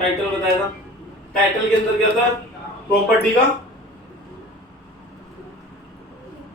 Title बताया था। Title के अंदर क्या होता है? प्रॉपर्टी का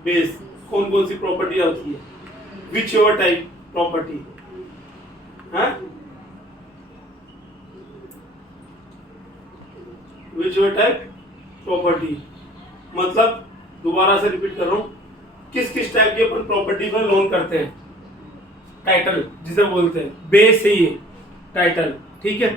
बेस। कौन कौन सी प्रॉपर्टी होती है? विच योर टाइप प्रॉपर्टी है, विच योर टाइप प्रॉपर्टी। मतलब दोबारा से रिपीट कर रहा हूं, किस किस टाइप की अपन प्रॉपर्टी पर लोन करते हैं। टाइटल जिसे बोलते हैं, बेस है ये टाइटल, ठीक है।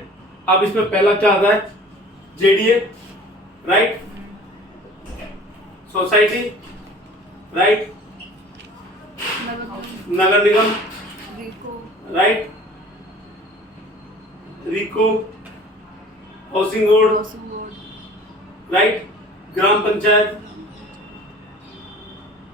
अब इसमें पहला क्या आता है? जेडीए, राइट, सोसाइटी, राइट, नगर निगम, राइट, रिको, हाउसिंग बोर्ड, राइट, ग्राम पंचायत,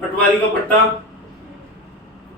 पटवारी का पट्टा,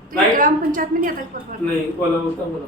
तो ग्राम पंचायत में नहीं आता पटवारी? नहीं, बोला होता बोला।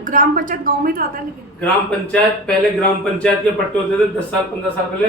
ग्राम पंचायत गांव में तो आता है, लेकिन ग्राम पंचायत, पहले ग्राम पंचायत के पट्टे होते थे 10 साल 15 साल पहले।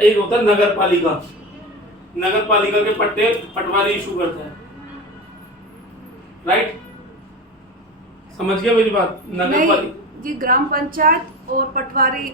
एक होता है नगर पालिका, नगर पालिका के पट्टे पटवारी इशू करता है, राइट। समझ गया मेरी बात? नगर पालिका, ये ग्राम पंचायत और पटवारी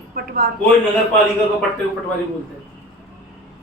कोई नगर पालिका का पट्टे को पटवारी बोलते हैं।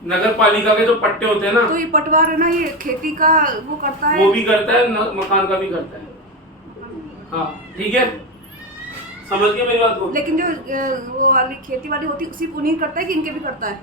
नगर पालिका के जो पट्टे होते हैं ना, तो ये पटवार है ना, ये खेती का वो करता है, वो भी करता है, मकान का भी करता है। हाँ ठीक है, समझ गए मेरी बात को? लेकिन जो वो वाली खेती वाली होती है सिर्फ उन्हीं करता है कि इनके भी करता है?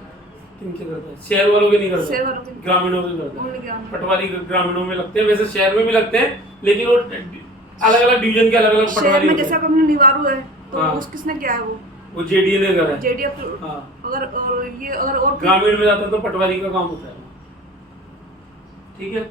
इनके करता है, शहर वालों के नहीं करता, शहर वालों के, ग्रामीणों के करता है। ग्रामीण। पटवारी ग्रामीणों में लगते हैं, वैसे शहर में भी लगते हैं, लेकिन वो अलग अलग डिवीजन के अलग अलग शहर पटवारी में होते जैसे हैं। अपने निवारू है तो हाँ। उस किसने किया है? वो जेडीए ने करा है। जेडीए। हाँ। अगर और ये अगर और ग्रामीण में जाता है तो पटवारी का काम होता है, ठीक है।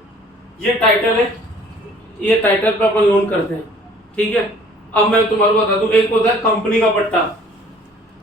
ये टाइटल है, ये टाइटल पे अपन लोन करते हैं, ठीक है। अब मैं तुम्हारे को बता दूं, एक होता है कंपनी का पट्टा।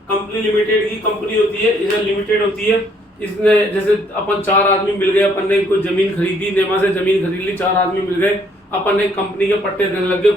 कंपनी लिमिटेड की कंपनी होती है, इसे लिमिटेड होती है। इसने जैसे अपन 4 आदमी मिल गए, अपन ने कोई जमीन खरीदी, नेमा से जमीन खरीद ली, 4 आदमी मिल गए, अपन ने कंपनी के पट्टे देने लग गए,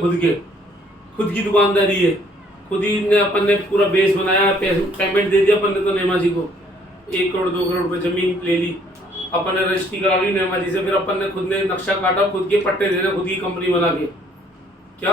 खुद की दुकानदारी है, खुद ही ने अपन ने पूरा बेस बनाया, पेमेंट दे दिया अपन ने तो नेमा जी को, 1 करोड़ 2 करोड़ रुपए जमीन ले ली, अपन ने रजिस्ट्री करा ली नेमा जी से, फिर अपन ने खुद ने नक्शा काटा, खुद के पट्टे दे रहे, खुद की कंपनी बना के, क्या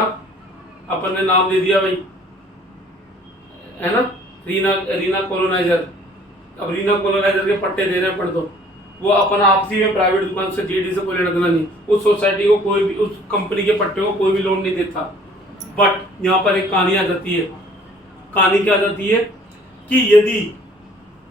अपन ने नाम दे दिया भाई, है ना, रीना कॉलोनाइजर। अब रीना कॉलोनाइजर के पट्टे दे रहे हैं, पढ़ दो। वो अपन आपसी में प्राइवेट दुकान से जेडी से कोई लेना देना नहीं, उस सोसाइटी को कोई भी, उस कंपनी के पट्टे को कोई भी लोन नहीं देता। बट यहाँ पर एक कहानी आ जाती है। कहानी क्या आ जाती है कि यदि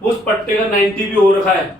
उस पट्टे का 90 भी हो रखा है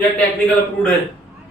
या टेक्निकल अप्रूव्ड है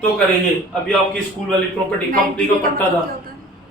तो करेंगे। अभी आपकी स्कूल वाली प्रॉपर्टी कंपनी का पट्टा था,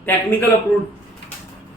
टेक्निकल अप्रूव्ड,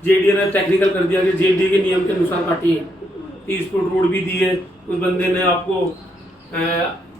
जेडीए ने टेक्निकल कर दिया कि जेडीए के नियम के अनुसार काटी है, 30 फुट रोड भी दी है, उस बंदे ने आपको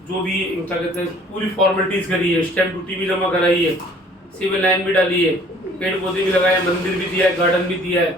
जो भी क्या कहते हैं पूरी फॉर्मेलिटीज करी है, स्टैम्प ड्यूटी भी जमा कराई है, सिविल लाइन भी डाली है, पेड़ पौधे भी लगाए, मंदिर भी दिया है, गार्डन भी दिया है,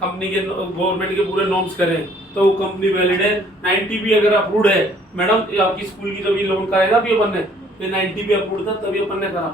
कंपनी के गवर्नमेंट के पूरे नॉर्म्स करें तो वो कंपनी वैलिड है। 90 भी अगर अप्रूव्ड है मैडम, आपकी स्कूल की जब ये लोन कराया ना अभी अपन ने, ये 90 भी अप्रूव्ड था तभी अपन ने करा,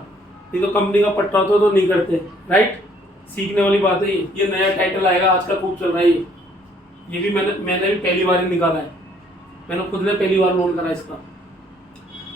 नहीं तो कंपनी का पट्टा होता तो नहीं करते, राइट। सीखने वाली बात है ये नया टाइटल आएगा, आजकल खूब चल रहा है ये भी मैंने भी पहली बार ही निकाला है, मैंने खुद ने पहली बार लोन करा इसका।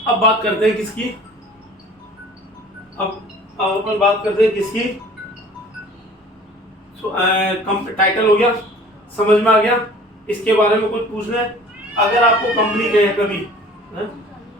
अब बात करते हैं किसकी, अब अपन बात करते हैं किसकी, टाइटल हो गया, समझ में आ गया। इसके बारे में कुछ पूछना है? अगर आपको कंपनी कहे कभी,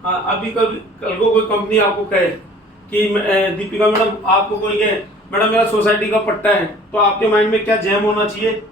अभी कभी कल को कोई कंपनी आपको कहे कि दीपिका मैडम, आपको कोई कहे मैडम मेरा सोसाइटी का पट्टा है, तो आपके माइंड में क्या जैम होना चाहिए?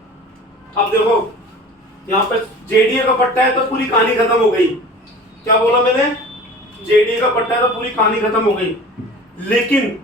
अब देखो यहाँ पर जेडीए का पट्टा है तो पूरी कहानी खत्म हो गई। क्या बोला मैंने? जेडीए का पट्टा है तो पूरी कहानी खत्म हो गई। लेकिन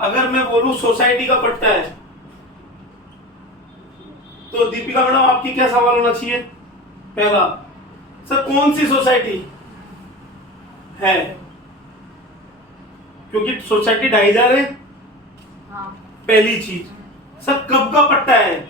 अगर मैं बोलूं सोसाइटी का पट्टा है तो दीपिका मैडम आपकी क्या सवाल होना चाहिए? पहला, सर कौन सी सोसाइटी है, क्योंकि सोसाइटी 2500 है। हाँ। पहली चीज, सर कब का पट्टा है,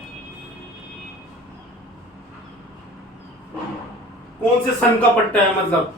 कौन से सन का पट्टा है, मतलब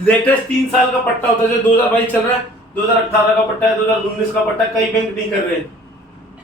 लेटेस्ट 3 साल का पट्टा होता है, जो 2022 चल रहा है, 2018 का पट्टा है, 2019 का पट्टा है, कई बैंक नहीं कर रहे।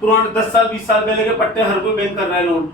पुराने 10 साल 20 साल पहले के पट्टे हर कोई बैंक कर रहा है लोन,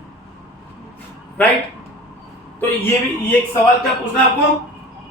राइट। तो ये एक सवाल क्या पूछना है आपको,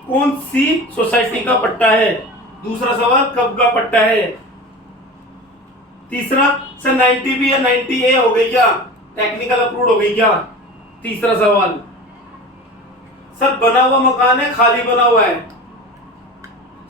कौन सी सोसाइटी का पट्टा है। दूसरा सवाल, कब का पट्टा है। तीसरा, सर 90 भी या 90A हो गई क्या, टेक्निकल अप्रूव्ड हो गई क्या। तीसरा सवाल, सर बना हुआ मकान है, खाली बना हुआ है,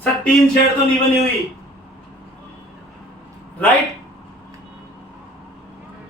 सर टीन शेड तो नहीं बनी हुई, राइट।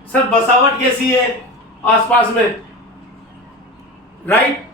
सर बसावट कैसी है आसपास में, राइट।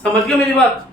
समझ गए मेरी बात।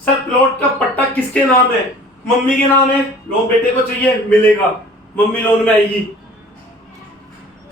सर प्लॉट का पट्टा किसके नाम है, मम्मी के नाम है, लोन बेटे को चाहिए, मिलेगा, मम्मी लोन में आएगी।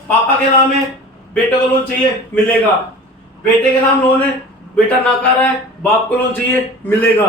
पापा के नाम है, बेटे को लोन चाहिए, मिलेगा। बेटे के नाम लोन है, बेटा नाकारा है, बाप को लोन चाहिए, मिलेगा।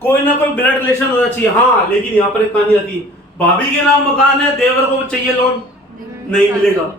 कोई ना कोई ब्लड रिलेशन होना चाहिए। हाँ, लेकिन यहाँ पर एक कहानी आती है, भाभी के नाम मकान है, देवर को चाहिए लोन, नहीं मिलेगा।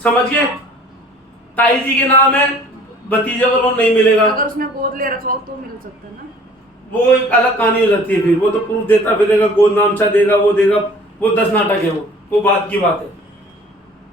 समझ गए। ताई जी के नाम है, भतीजे को लोन नहीं मिलेगा। अगर उसने गोद ले रखा हो तो मिल सकता है ना, वो एक अलग कहानी हो जाती है, फिर वो तो प्रूफ देता फिरेगा, गोद नामचा देगा, वो देगा, वो 10 नाटक है, वो बात की बात है।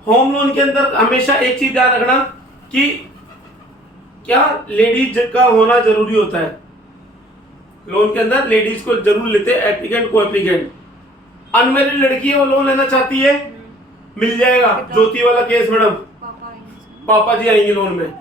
होम लोन के अंदर हमेशा एक चीज ध्यान रखना कि क्या लेडीज का होना जरूरी होता है। लोन के अंदर लेडीज को जरूर लेते हैं, एप्लीकेंट को एप्लीकेंट। अनमैरिड लड़की है, वो लोन लेना चाहती है, मिल जाएगा। ज्योति वाला केस मैडम, पापा जी आएंगे लोन में,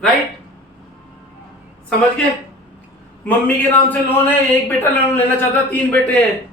राइट। समझ गए। मम्मी के नाम से लोन है, एक बेटा लोन लेना चाहता, 3 बेटे हैं,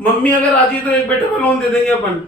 मम्मी अगर राजी तो एक बेटे को लोन दे देंगे अपन।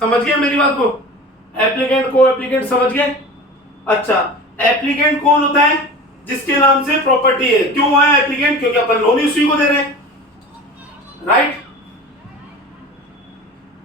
समझ गए मेरी बात को। एप्लीकेंट को एप्लीकेंट, समझ गए। अच्छा, एप्लीकेंट कौन होता है, जिसके नाम से प्रॉपर्टी है। क्यों है एप्लीकेंट, क्योंकि अपन लोन ही उसी को दे रहे हैं, राइट।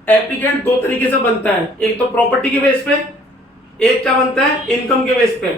एप्लीकेंट 2 तरीके से बनता है, एक तो प्रॉपर्टी के बेस पे, एक क्या बनता है इनकम के बेस पे।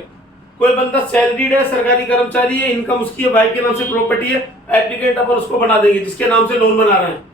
कोई बंदा सैलरीड है, सरकारी कर्मचारी है, इनकम उसकी है, वाइफ के नाम से प्रॉपर्टी है, एप्लीकेंट अपन उसको बना देंगे जिसके नाम से लोन बना रहे हैं।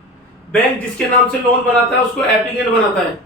बैंक जिसके नाम से लोन बनाता है उसको एप्लीकेंट बनाता है।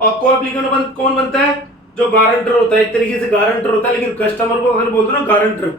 और को एप्लीकेंट कौन बनता है, जो गारंटर होता है, एक तरीके से गारंटर होता है। लेकिन कस्टमर को अगर बोल दो ना गारंटर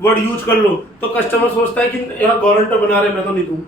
वर्ड यूज कर लो, तो कस्टमर सोचता है कि यहाँ गारंटर बना रहे, मैं तो नहीं दूं।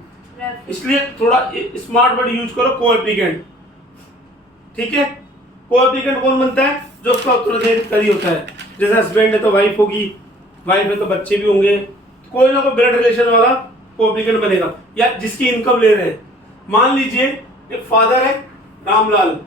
इसलिए थोड़ा स्मार्ट वर्ड यूज करो, को एप्लीकेंट, ठीक है। को एप्लीकेंट कौन बनता है, जो उसका उत्तराधिकारी होता है। जैसे हस्बैंड है तो वाइफ होगी, वाइफ है तो बच्चे भी होंगे, कोई ना कोई ब्लड रिलेशन वाला को एप्लीकेंट बनेगा। या जिसकी इनकम ले रहे हैं, मान लीजिए एक फादर है रामलाल,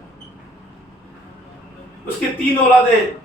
उसके 3 औलादे हैं,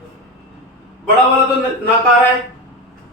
बड़ा वाला तो नाकारा है,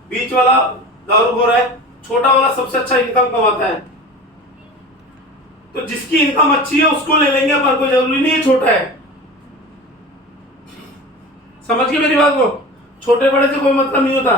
बीच वाला दारूखोर है, छोटा वाला सबसे अच्छा इनकम कमाता है। तो जिसकी इनकम अच्छी है उसको ले लेंगे अपन, कोई जरूरी नहीं है छोटा है। समझ गए मेरी बात को। छोटे बड़े से कोई मतलब नहीं होता,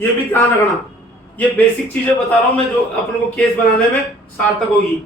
ये भी ध्यान रखना। ये बेसिक चीजें बता रहा हूं मैं, जो अपन को केस बनाने में सार्थक होगी,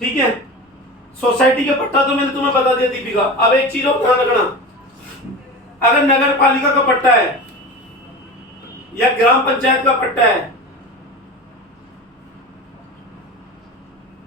ठीक है। सोसाइटी के पट्टा तो मैंने तुम्हें बता दिया दीपिका। अब एक चीज और ध्यान रखना, अगर नगर पालिका का पट्टा है या ग्राम पंचायत का पट्टा है,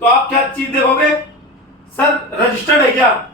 तो आप क्या चीज देखोगे, सर रजिस्टर्ड है क्या।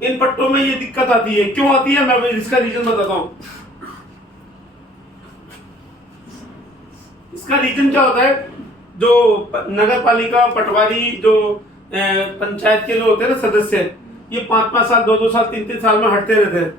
इन पट्टों में ये दिक्कत आती है, क्यों आती है, मैं इसका रीजन बताता हूं। इसका रीजन क्या होता है, जो नगर पालिका पटवारी, जो पंचायत के जो होते हैं ना सदस्य, ये 5-5 साल 2-2 साल 3-3 साल में हटते रहते हैं।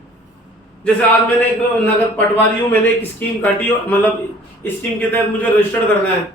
जैसे आज मैंने एक नगर पटवारी हूँ, मैंने एक स्कीम काटी, मतलब स्कीम के तहत मुझे रजिस्टर्ड करना है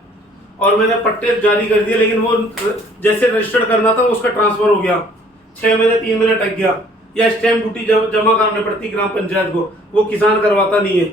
और मैंने पट्टे जारी कर दिए, लेकिन वो जैसे रजिस्टर्ड करना था उसका ट्रांसफर हो गया, 6 महीने 3 महीने टक गया, या स्टैम्प ड्यूटी जमा करानी पड़ती ग्राम पंचायत को, वो किसान करवाता नहीं है,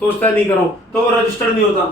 सोचता नहीं कराऊं, तो वो रजिस्टर्ड नहीं होता।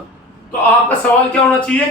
तो आपका सवाल क्या होना चाहिए,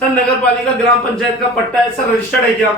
सर नगर पालिका ग्राम पंचायत का पट्टा है, सर रजिस्टर्ड है क्या,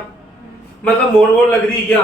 मतलब मोड़ वोड़ लग रही है क्या,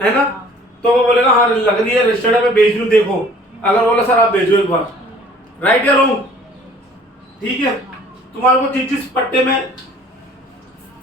है ना। तो वो बोलेगा हाँ लग रही है, रजिस्टर्ड है, मैं भेज लूं, देखो। अगर बोला सर आप भेजो एक बार, राइट या रॉन्ग, ठीक है। तुम्हारे को जिस पट्टे में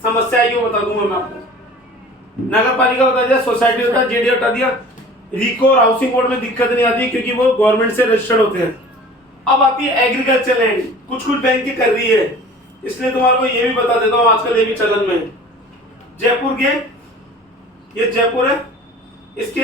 समस्या आई वो बता दूंगा मैं आपको। नगर पालिका बता दिया, सोसाइटी बता, जेडी बता दिया, रिको और हाउसिंग बोर्ड में दिक्कत नहीं आती क्योंकि वो गवर्नमेंट से रजिस्टर्ड होते हैं। अब आती है एग्रीकल्चर लैंड, कुछ बैंक कर रही है, इसलिए तुम्हारे को ये भी बता देता हूँ, आजकल ये भी चलन में है। जयपुर के, ये जयपुर है, इसके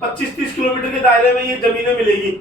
25-30 किलोमीटर के दायरे में ये जमीनें मिलेगी,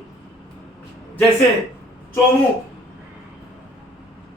जैसे चोमू,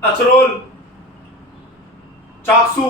अचरोल, चाकसू,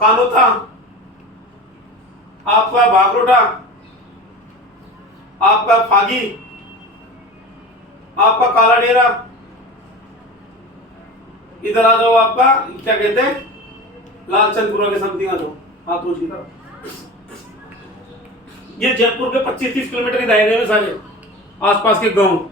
कानोता, आपका भागरोटा, आपका फागी, आपका काला डेरा, इधर आ जाओ, आपका क्या कहते हैं लालचंदपुरा के समथिंग आ जाओ, हाथ रोज की तरफ। ये जयपुर के 25-30 किलोमीटर के दायरे में सारे आसपास के गांव,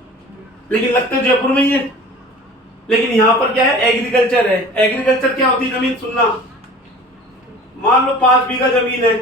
लेकिन लगते जयपुर में ही है। लेकिन यहाँ पर क्या है, एग्रीकल्चर है। एग्रीकल्चर क्या होती है, जमीन सुनना, मान लो 5 बीघा जमीन है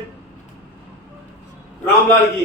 रामलाल की।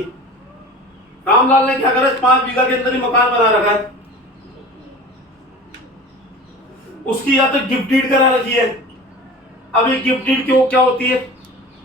रामलाल ने क्या करा, 5 बीघा के अंदर ही मकान बना रखा है, उसकी या तो गिफ्ट डीड करा रखी है। अब ये गिफ्ट डीड क्यों क्या होती है,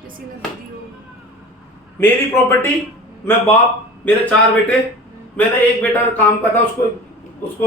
किसी ने दे दी हो। मेरी प्रॉपर्टी, मैं बाप, मेरे 4 बेटे, मेरा एक बेटा काम का था, उसको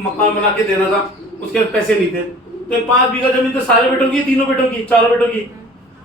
मकान बना के देना था, उसके पास पैसे नहीं थे। तो 5 बीघा जमीन तो सारे बेटों की, तीनों बेटों की, चारों बेटों की।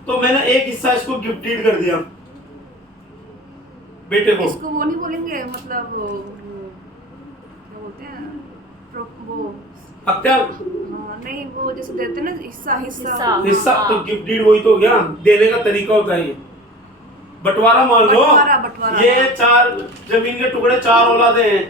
तो मैंने एक हिस्सा इसको गिफ्ट डीड कर दिया बेटे को। इसको वो नहीं बोलेंगे, मतलब क्या बोलते हैं, वो हत्या, हाँ, नहीं वो जैसे देते हैं ना हिस्सा हिस्सा तो गिफ्ट डीड वही तो हो गया, देने का तरीका होता है। ये बंटवारा मान लो, बंटवारा। ये 4 जमीन के टुकड़े, 4 औलादे हैं,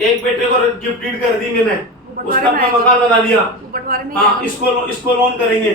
एक बेटे को गिफ्ट डीड कर दी मैंने, उसका अपना मकान बना लिया। बंटवारे में हाँ, इसको लोन करेंगे,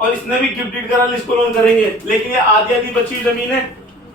और इसने भी गिफ्ट डीड करा, इसको लोन करेंगे। लेकिन ये आधी आधी बची हुई जमीन है,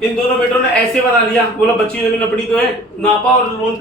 इन दोनों बेटों ने ऐसे बना लिया, बोला बची हुई जमीन अपनी तो है, नापा और लोन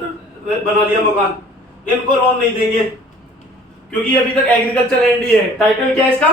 बना लिया मकान। इनको लोन नहीं देंगे क्योंकि अभी तक एग्रीकल्चर लैंड ही है। टाइटल क्या है इसका,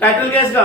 टाइटल क्या है इसका,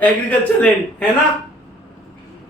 एग्रीकल्चर लैंड है ना,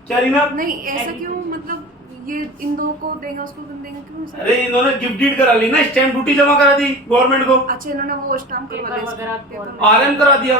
क्या रीना? नहीं ऐसा क्यों, मतलब ये इन दो को देगा उसको देगा क्यों ऐसा? अरे इन्होंने गिफ्ट डीड करा ली ना, स्टैम्प ड्यूटी जमा करा दी गवर्नमेंट को, अच्छा इन्होंने वो स्टाम्प करवा दिया, आरएम करा दिया,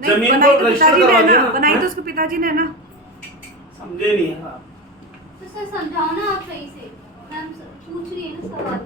जमीन को रजिस्टर करवा दिया ना। बनाई तो उसके पिताजी ने ना। समझे नहीं है आप? तो सर समझाओ ना आप सही से, मैम पूछ रही है ना सवाल।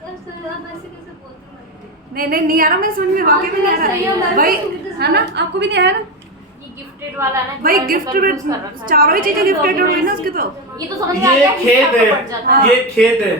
सर आप ऐसे कैसे बोलते हैं? नहीं आ रहा मेरे समझ में, वाकई में नहीं आ सही है, रहा मैं भाई, भी है ना, आपको भी नहीं आया ना ये गिफ्टेड वाला ना, भाई, गिफ्ट चारों ही चीजें गिफ्टेड हुई ना उसके। तो ये तो समझ में आ ये गया, खेत हिस्सा तो बढ़ जाता है, ये खेत है,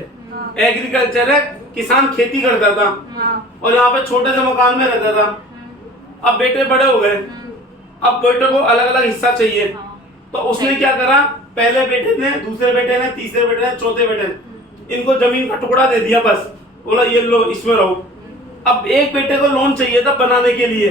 एग्रीकल्चर है, किसान खेती करता था और यहाँ पे छोटे से मकान में रहता था। अब बेटे बड़े हो गए, अब बेटे को अलग अलग हिस्सा चाहिए, तो उसने क्या करा, पहले बेटे ने, दूसरे बेटे ने, तीसरे बेटे ने, चौथे बेटे ने, इनको जमीन का टुकड़ा दे दिया, बस बोला ये लो इसमें रहो। अब एक बेटे को लोन चाहिए था बनाने के लिए,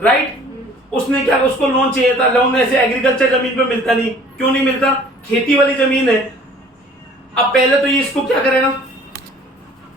राइट? उसने क्या, उसको लोन चाहिए था, लोन ऐसे एग्रीकल्चर जमीन पे मिलता नहीं। क्यों नहीं मिलता, खेती वाली जमीन है। अब पहले तो ये इसको क्या करेगा,